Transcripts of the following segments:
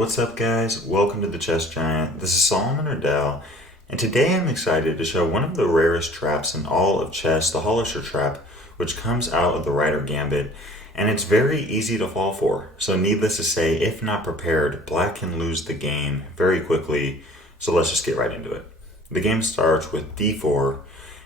What's up, guys? Welcome to the Chess Giant. This is Solomon Riddell, and today I'm excited to show one of the rarest traps in all of chess, the Halosar trap, which comes out of the Rider Gambit, and it's very easy to fall for. So needless to say, if not prepared, black can lose the game very quickly, so let's just get right into it. The game starts with d4,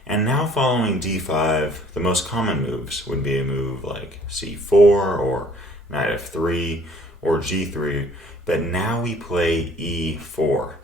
and now following d5, the most common moves would be a move like c4 or knight f3 or g3, but now we play e4,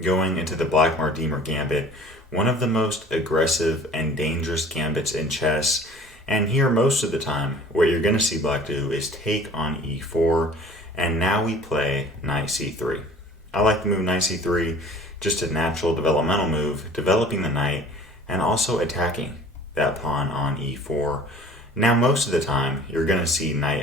going into the Black-Mardemer Gambit, one of the most aggressive and dangerous gambits in chess. And here, most of the time, what you're going to see black do is take on e4, and now we play knight c3. I like the move knight c3, just a natural developmental move, developing the knight, and also attacking that pawn on e4. Now, most of the time, you're going to see knight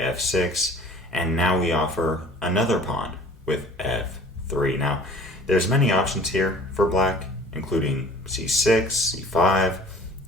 f6, and now we offer another pawn with f3. Now, there's many options here for black, including c6, c5,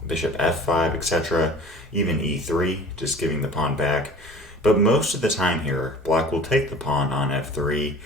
bishop f5, etc., even e3, just giving the pawn back. But most of the time here, black will take the pawn on f3,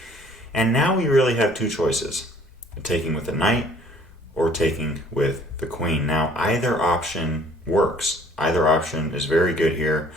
and now we really have two choices, taking with the knight or taking with the queen. Now, either option works. Either option is very good here,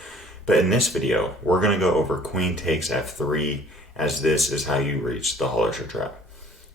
but in this video, we're going to go over queen takes f3, as this is how you reach the Halosar trap.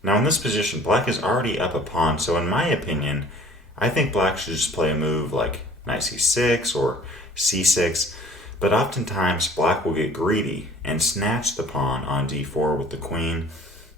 Now, in this position, black is already up a pawn, so in my opinion, I think black should just play a move like knight c6 or c6, but oftentimes black will get greedy and snatch the pawn on d4 with the queen,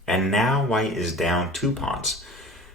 and now white is down two pawns.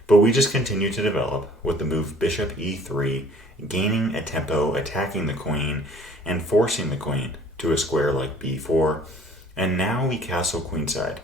But we just continue to develop with the move bishop e3, gaining a tempo, attacking the queen, and forcing the queen to a square like b4, and now we castle queenside.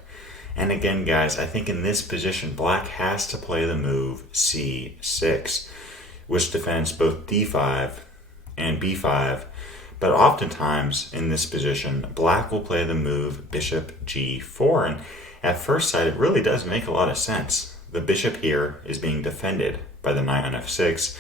And again, guys, I think in this position, black has to play the move c6, which defends both d5 and b5. But oftentimes in this position, black will play the move bishop g4. And at first sight, it really does make a lot of sense. The bishop here is being defended by the knight on f6,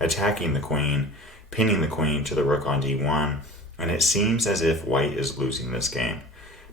attacking the queen, pinning the queen to the rook on d1. And it seems as if white is losing this game.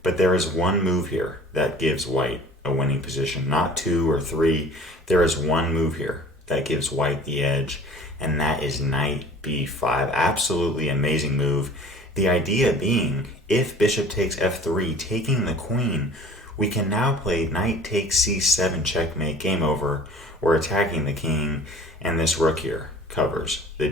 But there is one move here that gives white a winning position, not two or three. There is one move here that gives white the edge, and that is knight b5. Absolutely amazing move. The idea being, if bishop takes f3, taking the queen, we can now play knight takes c7 checkmate, game over. We're attacking the king, and this rook here covers the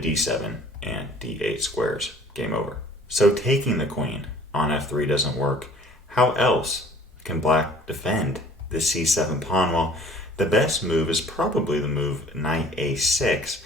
d7 and d8 squares, game over. So taking the queen on f3 doesn't work. How else can black defend the c7 pawn? Well, the best move is probably the move knight a6.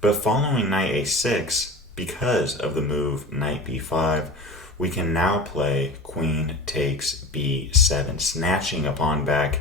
But following knight a6, because of the move knight b5, we can now play queen takes b7, snatching a pawn back,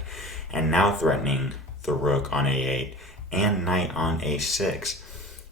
and now threatening the rook on a8 and knight on a6.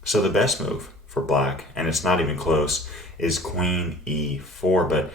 So the best move for black, and it's not even close, is queen e4. But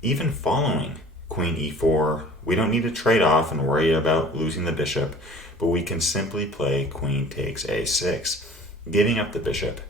even following queen e4, we don't need to trade off and worry about losing the bishop, but we can simply play queen takes a6, giving up the bishop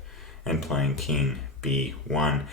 and playing king b1.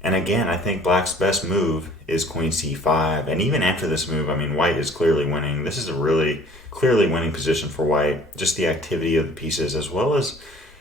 And again, I think black's best move is queen c5. And even after this move, I mean, white is clearly winning. This is a really clearly winning position for white. Just the activity of the pieces as well as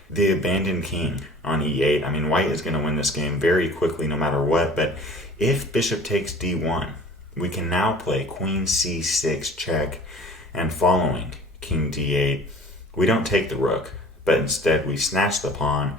the abandoned king on e8. I mean, white is going to win this game very quickly no matter what. But if bishop takes d1, we can now play queen c6 check, and following king d8, we don't take the rook, but instead we snatch the pawn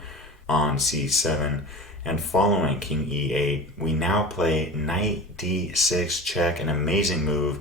on c7, and following king e8, we now play knight d6 check, an amazing move,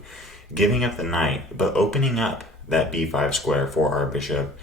giving up the knight, but opening up that b5 square for our bishop,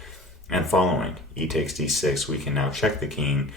and following e takes d6, we can now check the king,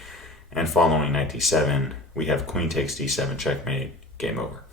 and following knight d7, we have queen takes d7 checkmate, game over.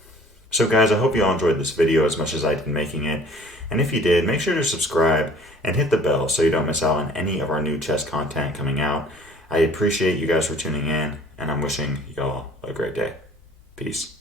So guys, I hope you all enjoyed this video as much as I did making it, and if you did, make sure to subscribe and hit the bell so you don't miss out on any of our new chess content coming out. I appreciate you guys for tuning in, and I'm wishing y'all a great day. Peace.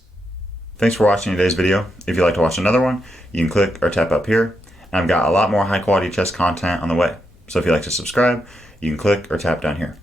Thanks for watching today's video. If you'd like to watch another one, you can click or tap up here, and I've got a lot more high quality chess content on the way. So if you'd like to subscribe, you can click or tap down here.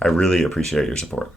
I really appreciate your support.